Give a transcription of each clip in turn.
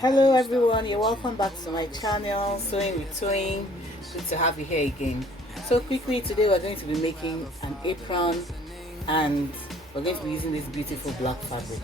Hello everyone, you're welcome back to my channel, Sewing with Twin. Good to have you here again. So quickly, today we're going to be making an apron and we're going to be using this beautiful black fabric.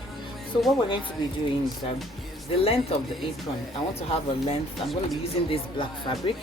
So what we're going to be doing is the length of the apron. I want to have a length. I'm going to be using this black fabric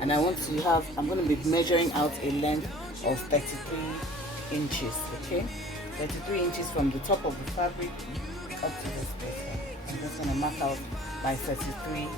and I'm going to be measuring out a length of 33 inches, okay? 33 inches from the top of the fabric up to this place. I'm just going to mark out by 33 inches.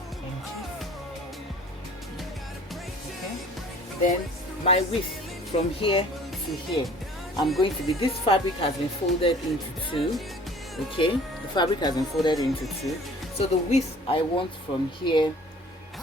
Okay. Then my width from here to here, I'm going to be, this fabric has been folded into two. Okay, the fabric has been folded into two. So the width I want from here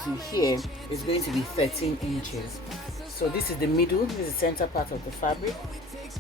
to here is going to be 13 inches. So this is the middle, this is the center part of the fabric,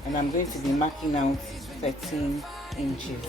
and I'm going to be marking out 13 inches.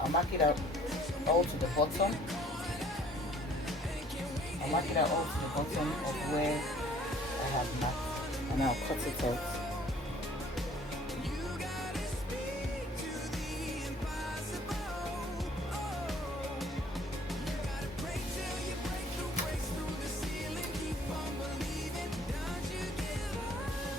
I'll mark it out all to the bottom. I'll mark it out all to the bottom of where I have marked, and I'll cut it out.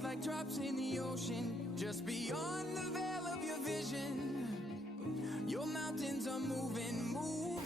Like drops in the ocean, just beyond the veil of your vision. Your mountains are moving on.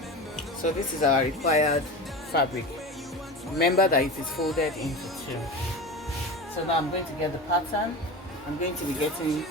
Remember so this is our required fabric. Remember that it is folded into two. So now I'm going to get the pattern. I'm going to be getting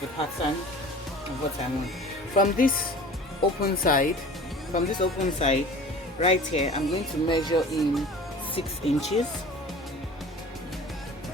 the pattern of what I want. From this open side, right here, I'm going to measure in 6 inches.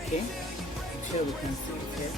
Okay, I'm sure we can see it here.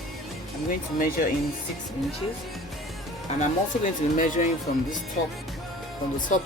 I'm going to measure in 6 inches, and I'm also going to be measuring from the top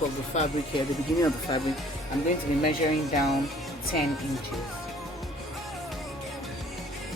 of the fabric here, the beginning of the fabric. I'm going to be measuring down 10 inches.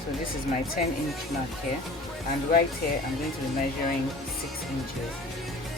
So this is my 10-inch mark here, and right here I'm going to be measuring 6 inches.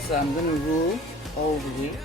So I'm going to roll all the way.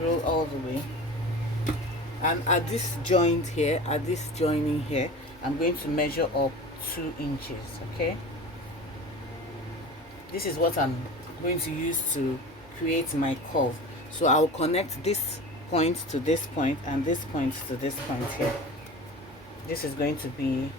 Roll all the way, and at this joint here, at this joining here, I'm going to measure up 2 inches. Okay, this is what I'm going to use to create my curve. So I'll connect this point to this point and this point to this point here. This is going to be,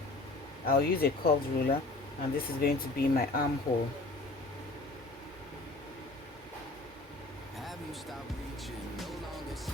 I'll use a curved ruler, and this is going to be my armhole.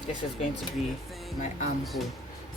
This is going to be my armhole.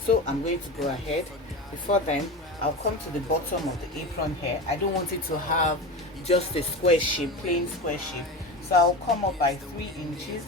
So I'm going to go ahead. Before then, I'll come to the bottom of the apron here. I don't want it to have just a square shape, plain square shape. So I'll come up by 3 inches.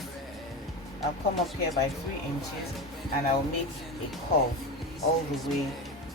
I'll come up here by 3 inches, and I'll make a curve all the way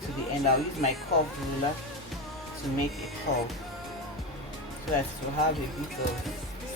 to the end. I'll use my curved ruler to make a curve so that it will have a bit of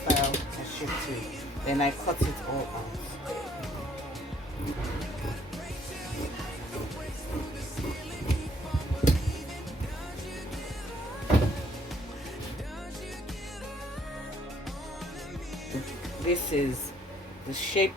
style and shape to it. Then I cut it all out. This is the shape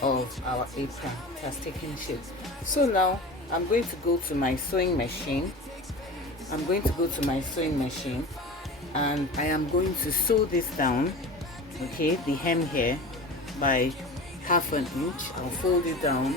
of our apron. It has taken shape. So now I'm going to go to my sewing machine. And I am going to sew this down, okay, the hem here by ½ inch. I'll fold it down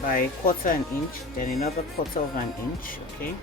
by 1/4 inch, then another 1/4 inch. Okay,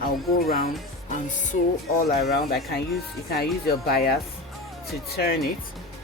I'll go around and sew all around. You can use your bias to turn it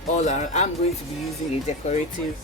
all around. I'm going to be using a decorative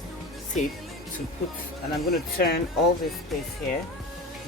tape to put, and I'm going to turn all this space here.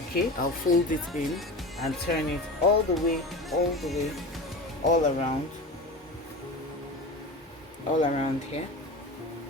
Okay, I'll fold it in and turn it all the way, all around here.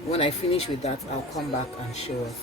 When I finish with that, I'll come back and show us.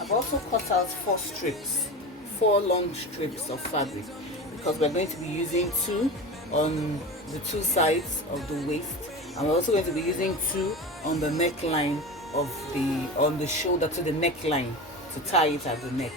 I've also cut out 4 long strips of fabric, because we're going to be using 2 on the 2 sides of the waist, and we're also going to be using 2 on the neckline of the on the shoulder to the neckline to tie it at the neck.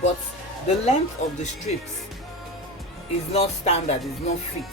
But the length of the strips is not standard, it's not fixed.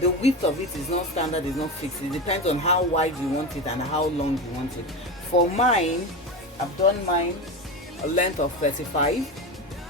The width of it is not standard, it's not fixed. It depends on how wide you want it and how long you want it. For mine, I've done mine a length of 35.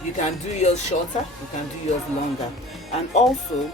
You can do yours shorter, you can do yours longer. And also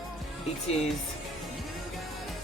it is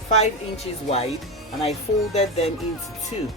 5 inches wide, and I folded them into 2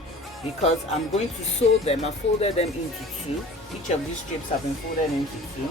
because I'm going to sew them. I folded them into 2. Each of these strips have been folded into 2.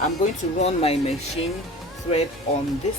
I'm going to run my machine thread on this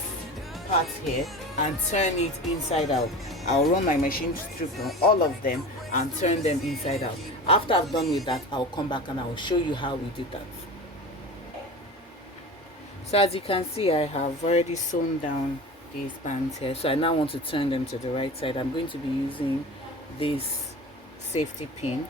part here and turn it inside out. I'll run my machine strip on all of them and turn them inside out. After I've done with that, I'll come back and I'll show you how we did that. So as you can see, I have already sewn down these bands here. So I now want to turn them to the right side. I'm going to be using this safety pin.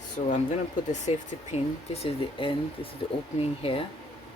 So I'm going to put the safety pin. This is the end, this is the opening here.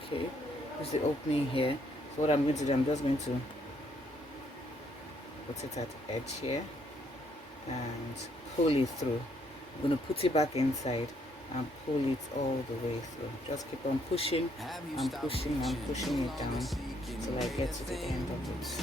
Okay, this is the opening here. So what I'm going to do, I'm just going to put it at the edge here and pull it through. I'm going to put it back inside and pull it all the way through. Just keep on pushing and pushing and pushing it down till I get to the end of it.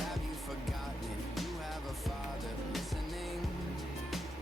Have you forgotten you have a father listening?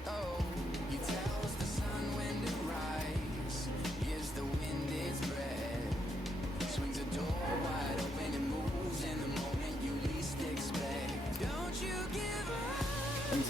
Oh, he tells the sun when to rise. Yes, the wind is red. Swings a door wide open and moves in the moment you least expect. Don't you give up.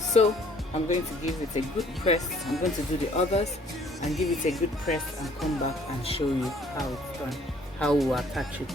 So I'm going to give it a good press. I'm going to do the others and give it a good press and come back and show you how it's done, how we attach it.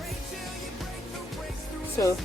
So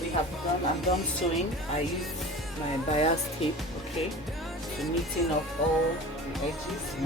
we have done, I'm done sewing. I used my bias tape, okay, to neaten up all the edges,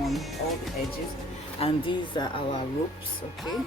all the edges, and these are our ropes, okay.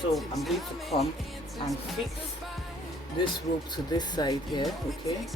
So I'm going to come and fix this rope to this side here, okay,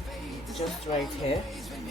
just right here.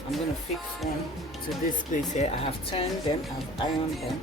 I'm going to fix one to this place here. I have turned them, I've ironed them.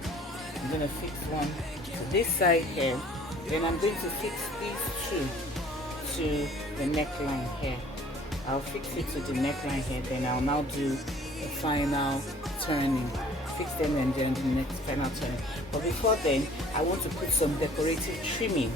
I'm going to fix one to this side here. Then I'm going to fix these two to the neckline here. I'll fix it to the neckline here, then I'll now do the final turning. Fix them and then the next final turn. But before then, I want to put some decorative trimming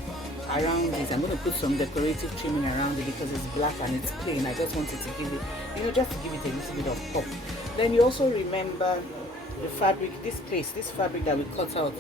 around this. I'm going to put some decorative trimming around it because it's black and it's plain. I just wanted to give it, just to give it a little bit of pop. Then you also remember the fabric, this fabric that we cut out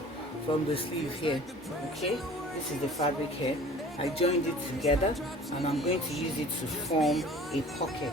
from the sleeve here, okay. This is the fabric here. I joined it together and I'm going to use it to form a pocket.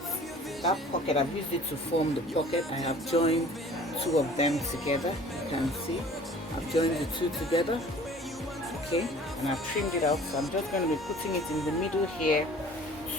That pocket, I've used it to form the pocket. I have joined 2 of them together. You can see I've joined the 2 together, okay, and I've trimmed it out. So I'm just going to be putting it in the middle here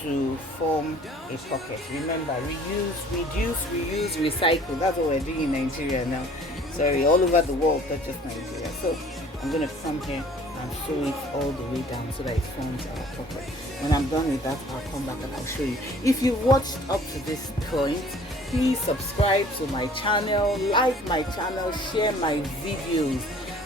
to form a pocket. Remember, reuse, reduce, reuse, recycle. That's what we're doing in Nigeria now. Sorry, all over the world, not just Nigeria. So I'm going to come here and sew it all the way down so that it forms our pocket. When I'm done with that, I'll come back and I'll show you. If you've watched up to this point, please subscribe to my channel, like my channel, share my videos.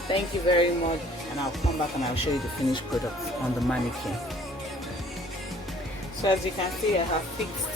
Thank you very much, and I'll come back and I'll show you the finished product on the mannequin. So as you can see, I have fixed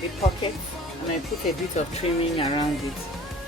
the pocket and I put a bit of trimming around it.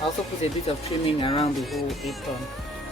I also put a bit of trimming around the whole apron.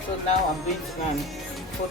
So now I'm going to go and put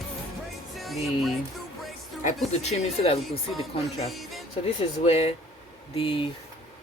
I put the trimming so that we can see the contrast. So this is where the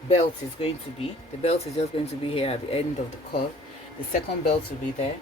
belt is going to be. The belt is just going to be here at the end of the curve. The second belt will be there.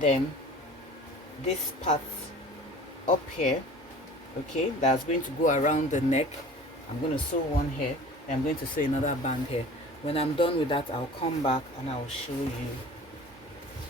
Then this part up here, okay, that's going to go around the neck. I'm going to sew one here, and I'm going to sew another band here. When I'm done with that, I'll come back and I'll show you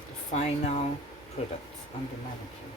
the final product on the mannequin.